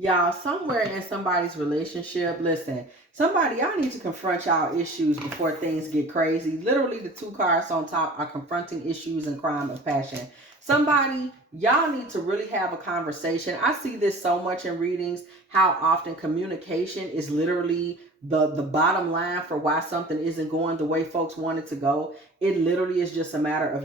Y'all, somewhere in somebody's relationship, listen, somebody, y'all need to confront y'all issues before things get crazy. Literally, the two cards on top are confronting issues and crime of passion. Somebody, y'all need to really have a conversation. I see this so much in readings, how often communication is literally the bottom line for why something isn't going the way folks want it to go. It literally is just a matter of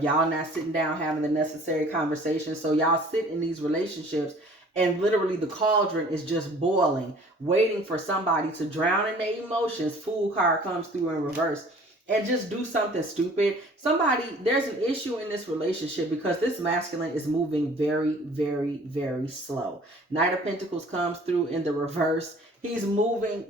y'all not sitting down having the necessary conversation. So y'all sit in these relationships and literally the cauldron is just boiling, waiting for somebody to drown in their emotions. Fool card comes through in reverse and just do something stupid. Somebody, there's an issue in this relationship because this masculine is moving very, very, very slow. Knight of Pentacles comes through in the reverse. He's moving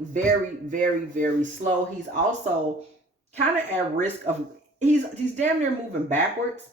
very, very, very slow. He's also kind of at risk of, he's damn near moving backwards.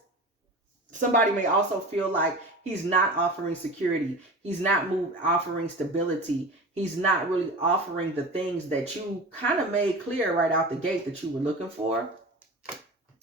Somebody may also feel like he's not offering security. He's not offering stability. He's not really offering the things that you kind of made clear right out the gate that you were looking for.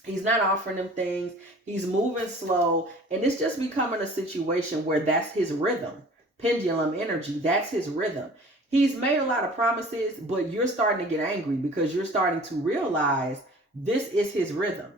He's not offering them things. He's moving slow. And it's just becoming a situation where that's his rhythm. Pendulum energy, that's his rhythm. He's made a lot of promises, but you're starting to get angry because you're starting to realize this is his rhythm.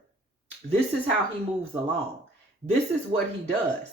This is how he moves along. This is what he does.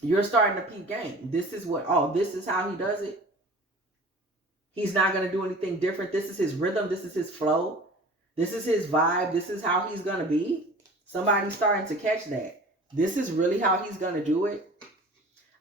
You're starting to peep game. This is what, oh, this is how he does it. He's not going to do anything different. This is his rhythm. This is his flow. This is his vibe. This is how he's going to be. Somebody's starting to catch that. This is really how he's going to do it.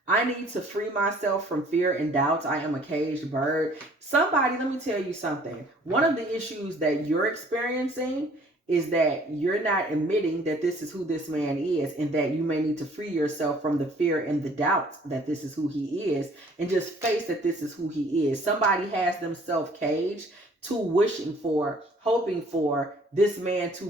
I need to free myself from fear and doubts. I am a caged bird. Somebody, let me tell you something. One of the issues that you're experiencing is that you're not admitting that this is who this man is, and that you may need to free yourself from the fear and the doubts that this is who he is, and just face that this is who he is. Somebody has themselves caged to wishing for, hoping for this man to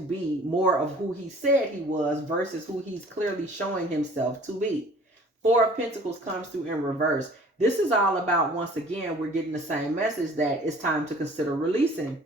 be more of who he said he was versus who he's clearly showing himself to be. Four of Pentacles comes through in reverse. This is all about, once again, we're getting the same message that it's time to consider releasing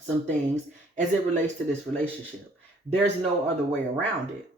some things as it relates to this relationship. There's no other way around it,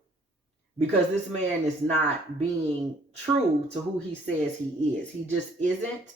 because this man is not being true to who he says he is. He just isn't.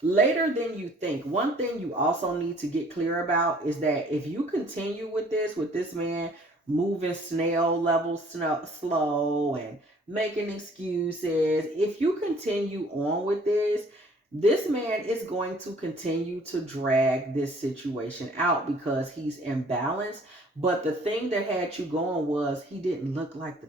Later than you think. One thing you also need to get clear about is that if you continue with this man moving snail level slow and making excuses, if you continue on with this man is going to continue to drag this situation out because he's imbalanced. But the thing that had you going was he didn't look like the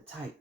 type.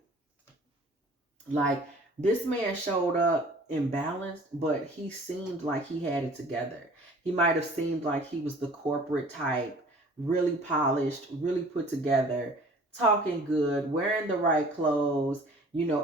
Like, this man showed up imbalanced, but he seemed like he had it together. He might have seemed like he was the corporate type, really polished, really put together, talking good, wearing the right clothes,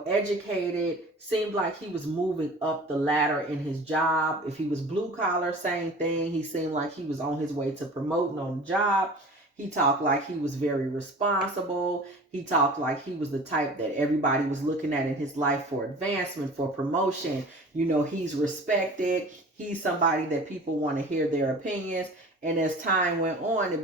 educated, seemed like he was moving up the ladder in his job. If he was blue collar, same thing. He seemed like he was on his way to promoting on the job. He talked like he was very responsible. He talked like he was the type that everybody was looking at in his life for advancement, for promotion. He's respected. He's somebody that people want to hear their opinions. And as time went on, it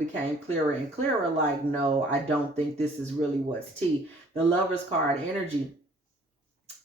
became clearer and clearer, like, no, I don't think this is really what's tea. The Lover's card energy.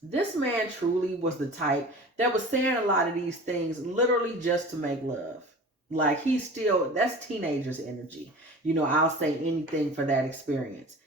This man truly was the type that was saying a lot of these things literally just to make love. Like, that's teenager's energy. I'll say anything for that experience.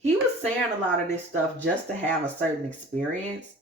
He was saying a lot of this stuff just to have a certain experience.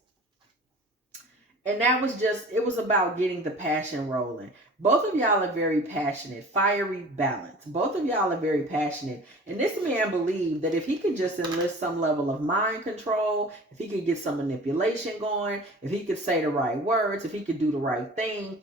And that was it was about getting the passion rolling. Both of y'all are very passionate, fiery balance. Both of y'all are very passionate. And this man believed that if he could just enlist some level of mind control, if he could get some manipulation going, if he could say the right words, if he could do the right thing,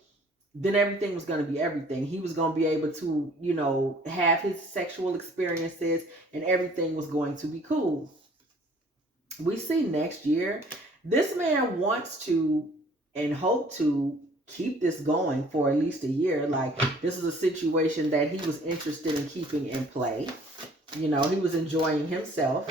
then everything was going to be everything. He was going to be able to, have his sexual experiences, and everything was going to be cool. We see next year, this man wants to and hope to keep this going for at least a year. Like, this is a situation that he was interested in keeping in play. He was enjoying himself,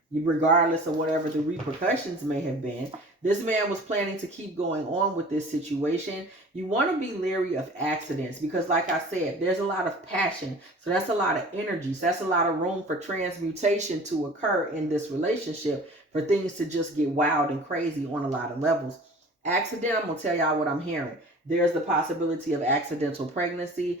regardless of whatever the repercussions may have been. This man was planning to keep going on with this situation. You want to be leery of accidents because, like I said, there's a lot of passion. So that's a lot of energy. So that's a lot of room for transmutation to occur in this relationship, for things to just get wild and crazy on a lot of levels. Accident, I'm going to tell y'all what I'm hearing. There's the possibility of accidental pregnancy.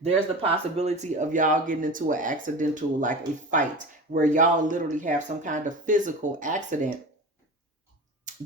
There's the possibility of y'all getting into an accidental, like a fight, where y'all literally have some kind of physical accident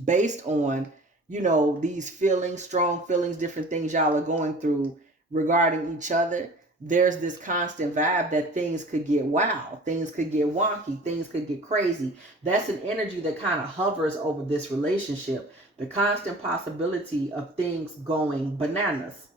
based on, these feelings, strong feelings, different things y'all are going through regarding each other. There's this constant vibe that things could get wild, things could get wonky, things could get crazy. That's an energy that kind of hovers over this relationship. The constant possibility of things going bananas.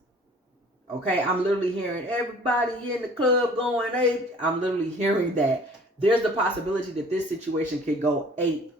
Okay, I'm literally hearing everybody in the club going ape. I'm literally hearing that. There's the possibility that this situation could go ape.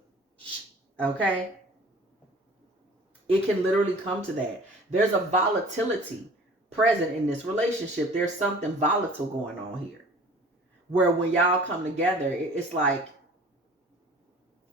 Okay, it can literally come to that. There's a volatility present in this relationship. There's something volatile going on here, where when y'all come together, it's like,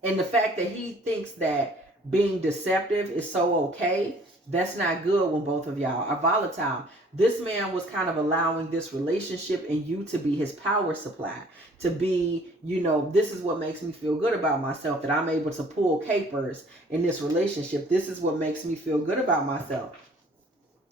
and the fact that he thinks that being deceptive is so okay, that's not good when both of y'all are volatile. This man was kind of allowing this relationship and you to be his power supply, to be, this is what makes me feel good about myself, that I'm able to pull capers in this relationship. This is what makes me feel good about myself.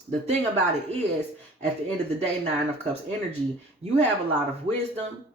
The thing about it is, at the end of the day, 9 of Cups energy, you have a lot of wisdom.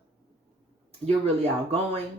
You're really outgoing.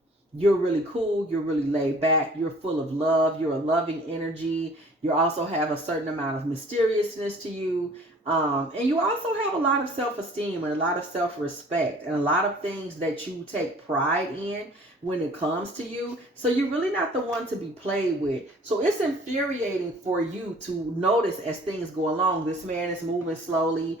You're really cool. You're really laid back. You're full of love. You're a loving energy. You also have a certain amount of mysteriousness to you. And you also have a lot of self-esteem and a lot of self-respect and a lot of things that you take pride in when it comes to you. So you're really not the one to be played with. So it's infuriating for you to notice as things go along. This man is moving slowly.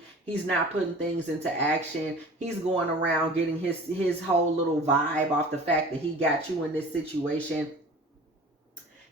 He's not putting things into action. He's going around getting his whole little vibe off the fact that he got you in this situation.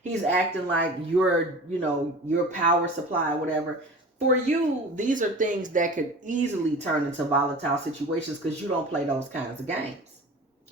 He's acting like you're, your power supply or whatever. For you, these are things that could easily turn into volatile situations because you don't play those kinds of games.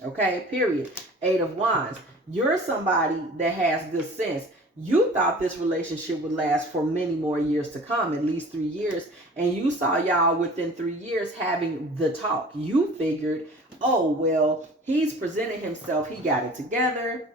Okay, period. 8 of Wands. You're somebody that has good sense. You thought this relationship would last for many more years to come, at least 3 years. And you saw y'all within 3 years having the talk. You figured, oh, well, he's presented himself. He got it together.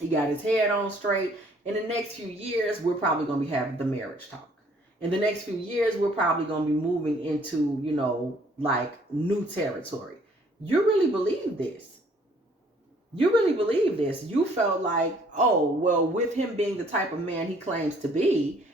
He got his head on straight. In the next few years, we're probably going to be having the marriage talk. In the next few years, we're probably going to be moving into, like new territory. You really believe this. You really believe this. You felt like, oh, well, with him being the type of man he claims to be,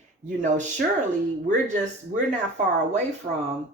surely we're not far away from,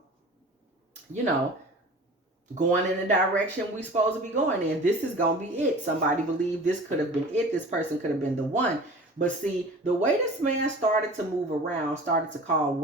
going in the direction we supposed to be going in. This is going to be it. Somebody believed this could have been it. This person could have been the one. But see, the way this man started to move around, started to cause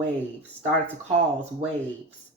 waves,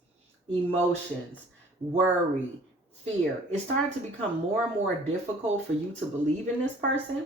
emotions, worry, fear. It started to become more and more difficult for you to believe in this person.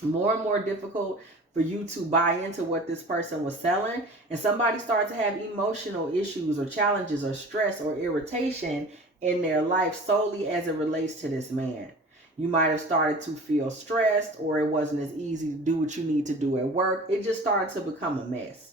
More and more difficult for you to buy into what this person was selling. And somebody started to have emotional issues or challenges or stress or irritation in their life solely as it relates to this man. You might have started to feel stressed, or it wasn't as easy to do what you need to do at work. It just started to become a mess.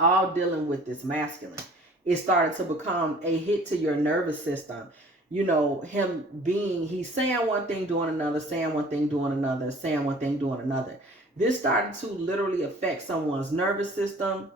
All dealing with this masculine. It started to become a hit to your nervous system. Him being, he's saying one thing, doing another, saying one thing, doing another, saying one thing, doing another. This started to literally affect someone's nervous system.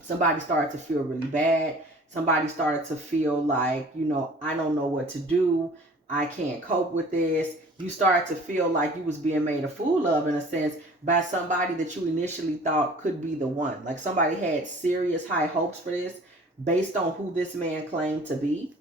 Somebody started to feel really bad. Somebody started to feel like, I don't know what to do. I can't cope with this. You start to feel like you was being made a fool of, in a sense, by somebody that you initially thought could be the one. Like somebody had serious high hopes for this based on who this man claimed to be.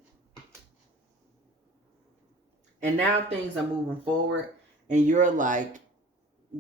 And now things are moving forward and you're like,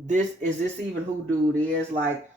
is this even who dude is? Like,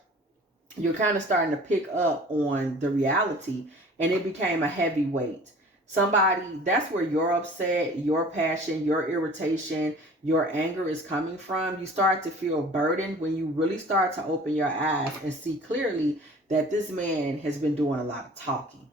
you're kind of starting to pick up on the reality, and it became a heavy weight. Somebody, that's where your upset, your passion, your irritation, your anger is coming from. You start to feel burdened when you really start to open your eyes and see clearly that this man has been doing a lot of talking.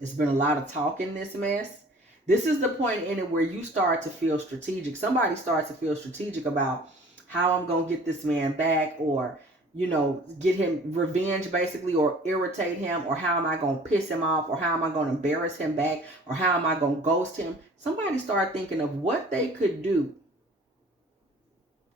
It's been a lot of talk in this mess. This is the point in it where you start to feel strategic. Somebody starts to feel strategic about how I'm going to get this man back, or, get him revenge basically, or irritate him, or how am I going to piss him off, or how am I going to embarrass him back, or how am I going to ghost him. Somebody start thinking of what they could do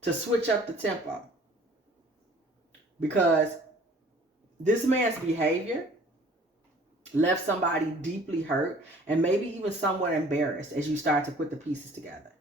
to switch up the tempo. Because this man's behavior left somebody deeply hurt and maybe even somewhat embarrassed as you start to put the pieces together.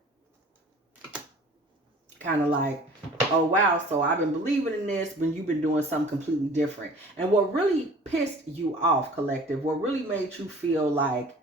Kind of like, oh wow, so I've been believing in this, but you've been doing something completely different. And what really pissed you off, collective, what really made you feel like,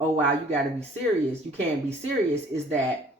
oh wow, you got to be serious, you can't be serious, is that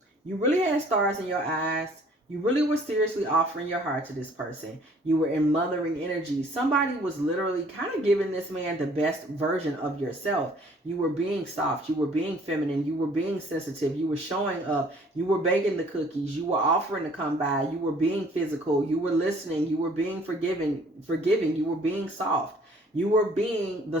you really had stars in your eyes. You really were seriously offering your heart to this person. You were in mothering energy. Somebody was literally kind of giving this man the best version of yourself. You were being soft. You were being feminine. You were being sensitive. You were showing up. You were baking the cookies. You were offering to come by. You were being physical. You were listening. You were being forgiving. You were being soft. You were being the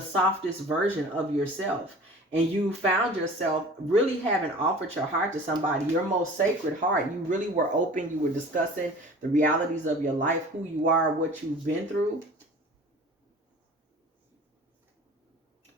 softest version of yourself. And you found yourself really having offered your heart to somebody, your most sacred heart. You really were open. You were discussing the realities of your life, who you are, what you've been through.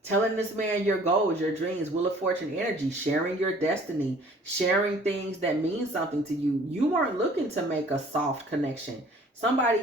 Telling this man your goals, your dreams, Wheel of Fortune energy, sharing your destiny, sharing things that mean something to you. You weren't looking to make a soft connection.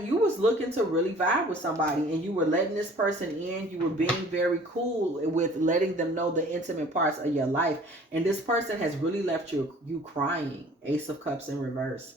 You was looking to really vibe with somebody, and you were letting this person in. You were being very cool with letting them know the intimate parts of your life. And this person has really left you crying. Ace of Cups in reverse.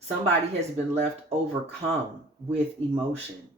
Somebody has been left overcome with emotion.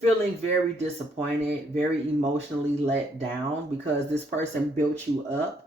Feeling very disappointed, very emotionally let down because this person built you up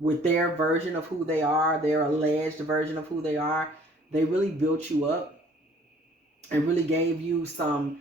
with their version of who they are, their alleged version of who they are. They really built you up and really gave you some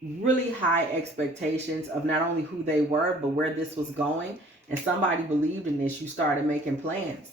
really high expectations of not only who they were, but where this was going. And somebody believed in this. You started making plans.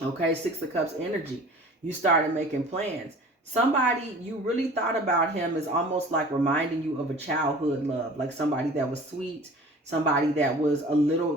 Okay, Six of Cups energy. You started making plans. Somebody, you really thought about him as almost like reminding you of a childhood love, like somebody that was sweet, somebody that was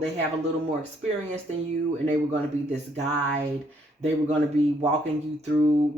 they have a little more experience than you, and they were going to be this guide. They were going to be walking you through,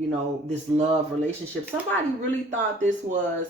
this love relationship. Somebody really thought this was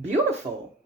beautiful.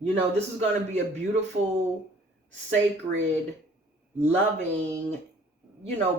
This is going to be a beautiful, sacred, loving,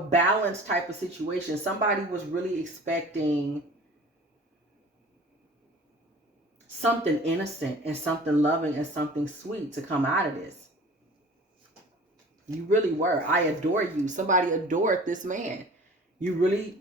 balanced type of situation. Somebody was really expecting something innocent and something loving and something sweet to come out of this. You really were. I adore you. Somebody adored this man. You really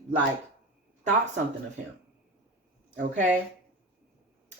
thought something of him. Okay?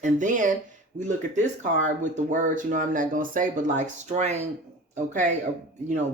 And then we look at this card with the words, I'm not going to say, but string, okay?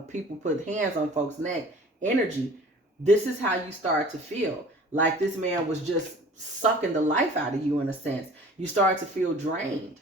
People put hands on folks' neck. Energy. This is how you start to feel. Like this man was just sucking the life out of you in a sense. You start to feel drained.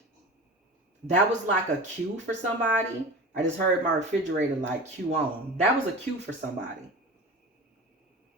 That was like a cue for somebody. I just heard my refrigerator cue on. That was a cue for somebody.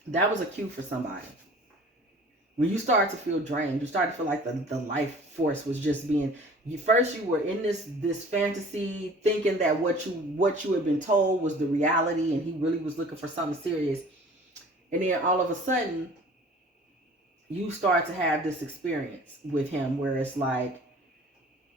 That was a cue for somebody. When you start to feel drained, you start to feel like the life force was just being. First you were in this fantasy, thinking that what you had been told was the reality, and he really was looking for something serious. And then all of a sudden, you start to have this experience with him where it's like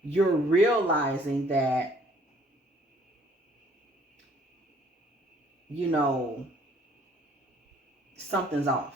you're realizing that, something's off.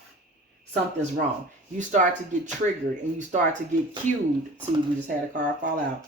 Something's wrong. You start to get triggered and you start to get cued. See, we just had a card fall out.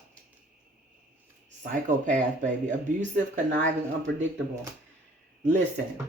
Psychopath, baby. Abusive, conniving, unpredictable. Listen,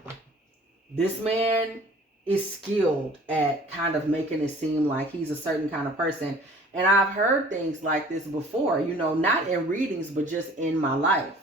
this man is skilled at kind of making it seem like he's a certain kind of person. And I've heard things like this before, not in readings, but just in my life.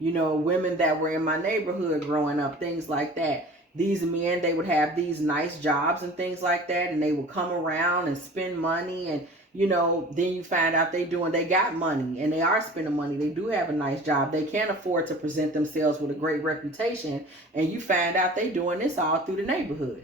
Women that were in my neighborhood growing up, things like that. These men, they would have these nice jobs and things like that, and they would come around and spend money, and then you find out they got money and they are spending money. They do have a nice job. They can't afford to present themselves with a great reputation, and you find out they doing this all through the neighborhood.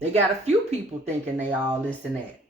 They got a few people thinking they all this and that.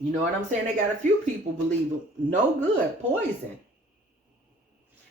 You know what I'm saying? They got a few people believe no good, poison.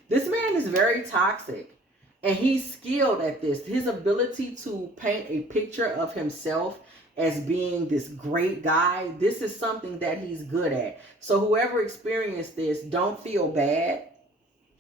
This man is very toxic. And he's skilled at this. His ability to paint a picture of himself as being this great guy, this is something that he's good at. So whoever experienced this, don't feel bad.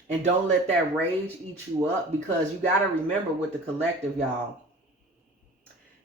And don't let that rage eat you up, because you got to remember with the collective, y'all,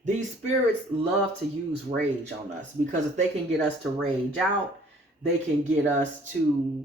these spirits love to use rage on us, because if they can get us to rage out, they can get us to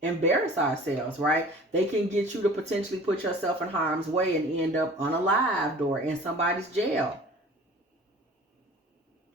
embarrass ourselves, right? They can get you to potentially put yourself in harm's way and end up unalived or in somebody's jail.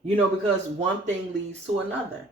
You know, because one thing leads to another.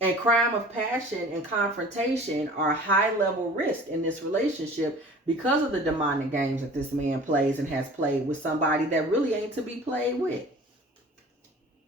And crime of passion and confrontation are high level risk in this relationship because of the demonic games that this man plays and has played with somebody that really ain't to be played with.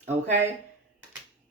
Okay?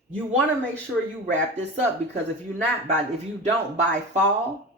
You want to make sure you wrap this up, because if you don't by fall,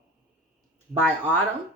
by autumn,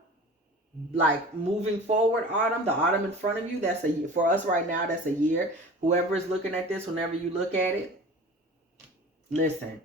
like moving forward autumn, the autumn in front of you, that's a year. For us right now, that's a year. Whoever is looking at this, whenever you look at it, listen.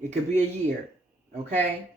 It could be a year, okay?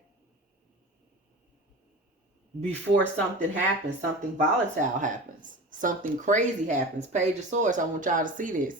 Before something happens, something volatile happens, something crazy happens. Page of Swords, I want y'all to see this.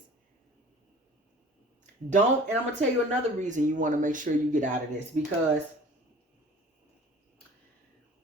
And I'm going to tell you another reason you want to make sure you get out of this, because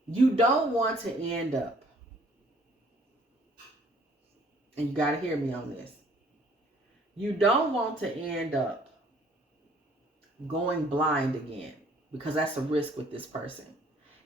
you don't want to end up, and you got to hear me on this, you don't want to end up going blind again, because that's a risk with this person.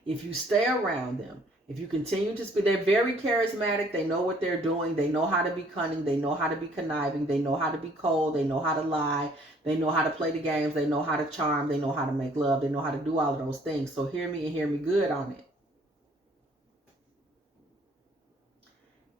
If you stay around them, if you continue to speak, they're very charismatic. They know what they're doing. They know how to be cunning. They know how to be conniving. They know how to be cold. They know how to lie. They know how to play the games. They know how to charm. They know how to make love. They know how to do all of those things. So hear me and hear me good on it.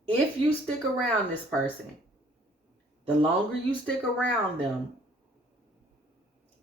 If you stick around this person, the longer you stick around them,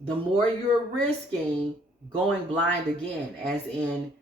the more you're risking going blind again, as in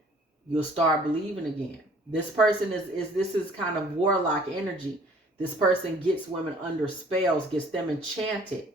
you'll start believing again. This person is kind of warlock energy. This person gets women under spells, gets them enchanted.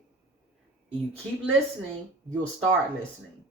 You keep listening, you'll start listening.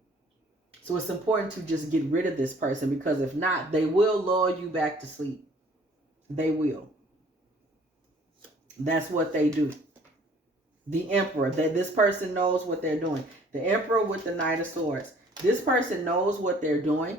So it's important to just get rid of this person, because if not, they will lull you back to sleep. They will. That's what they do. The Emperor, that this person knows what they're doing. The Emperor with the Knight of Swords. This person knows what they're doing.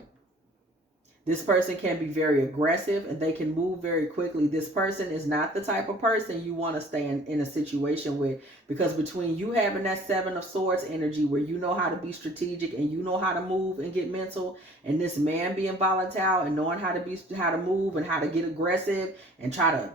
This person can be very aggressive and they can move very quickly. This person is not the type of person you want to stay in a situation with, because between you having that Seven of Swords energy where you know how to be strategic and you know how to move and get mental, and this man being volatile and knowing how to move and how to get aggressive and try to,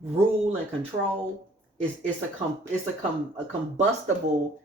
rule and control, it's a combustible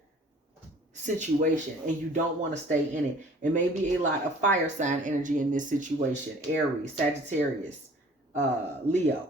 situation, and you don't want to stay in it. It may be a lot of fire sign energy in this situation. Aries, Sagittarius, Leo.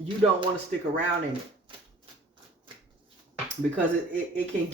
You don't want to stick around in it, because it can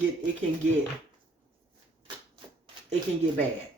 get bad.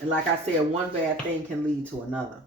And like I said, one bad thing can lead to another.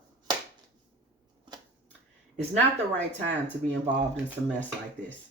It's not the right time to be involved in some mess like this.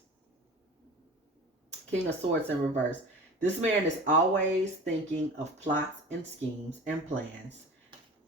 King of Swords in reverse. This man is always thinking of plots and schemes and plans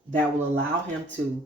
that will allow him to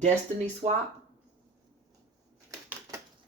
destiny swap.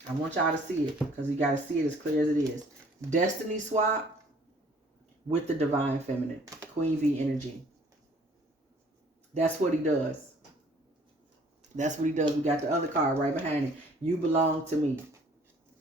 I want y'all to see it, because you got to see it as clear as it is. Destiny swap with the divine feminine, Queen V energy. That's what he does. That's what he does. We got the other card right behind it. You belong to me.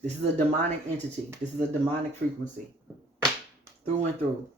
This is a demonic entity. This is a demonic frequency. Through and through.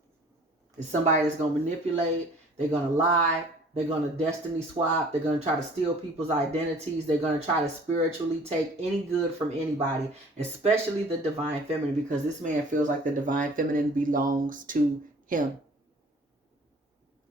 It's somebody that's going to manipulate. They're going to lie. They're going to destiny swap. They're going to try to steal people's identities. They're going to try to spiritually take any good from anybody, especially the divine feminine, because this man feels like the divine feminine belongs to him.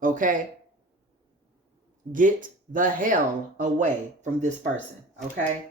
Okay? Get the hell away from this person. Okay?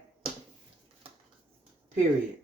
Period.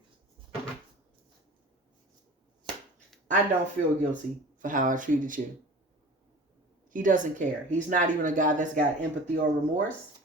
I don't feel guilty for how I treated you. He doesn't care. He's not even a guy that's got empathy or remorse,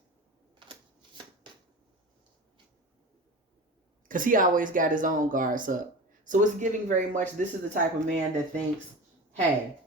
because he always got his own guards up. So it's giving very much, this is the type of man that thinks, hey,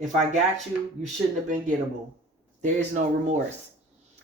if I got you, you shouldn't have been gettable. There is no remorse.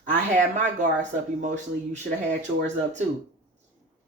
I had my guards up emotionally. You should have had yours up too.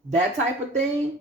That type of thing,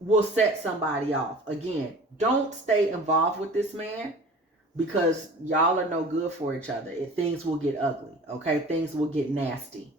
will set somebody off. Again, don't stay involved with this man because y'all are no good for each other. Things will get ugly, okay? Things will get nasty.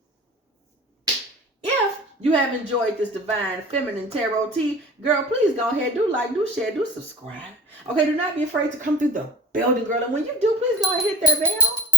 If you have enjoyed this divine feminine tarot tea, girl, please go ahead, do like, do share, do subscribe. Okay, do not be afraid to come through the building, girl. And when you do, please go ahead and hit that bell.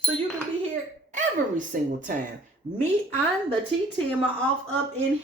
So you can be here every single time. Me, I'm the TT and my off up in here.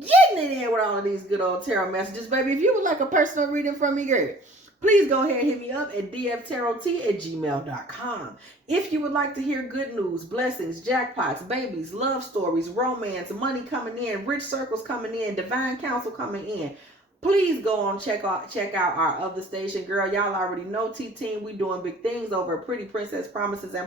Getting it in with all of these good old tarot messages, baby. If you would like a personal reading from me, girl, please go ahead and hit me up at dftarottea@gmail.com. If you would like to hear good news, blessings, jackpots, babies, love stories, romance, money coming in, rich circles coming in, divine counsel coming in, please go on check out our other station, girl. Y'all already know T-Team. We doing big things over Pretty Princess Promises and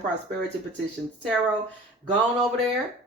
Prosperity Petitions Tarot. Go on over there,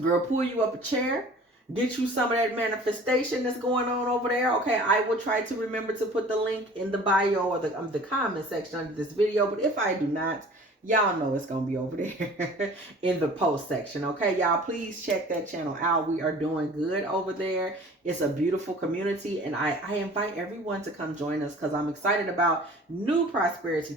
girl. Pull you up a chair. Get you some of that manifestation that's going on over there. Okay, I will try to remember to put the link in the bio or the comment section under this video. But if I do not, y'all know it's going to be over there in the post section. Okay, y'all, please check that channel out. We are doing good over there. It's a beautiful community. And I invite everyone to come join us because I'm excited about new prosperity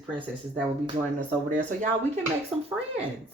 princesses that will be joining us over there. So, y'all, we can make some friends.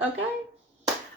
Okay?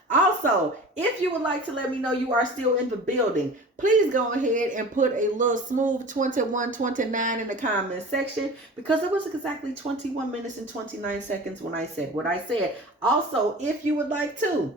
Also, if you would like to let me know you are still in the building, please go ahead and put a little smooth 2129 in the comment section because it was exactly 21 minutes and 29 seconds when I said what I said. Also, if you would like to,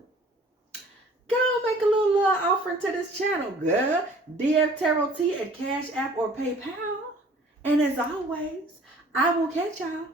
go make a little offering to this channel, girl. dftarottea at Cash App or PayPal. And as always, I will catch y'all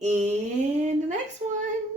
in the next one.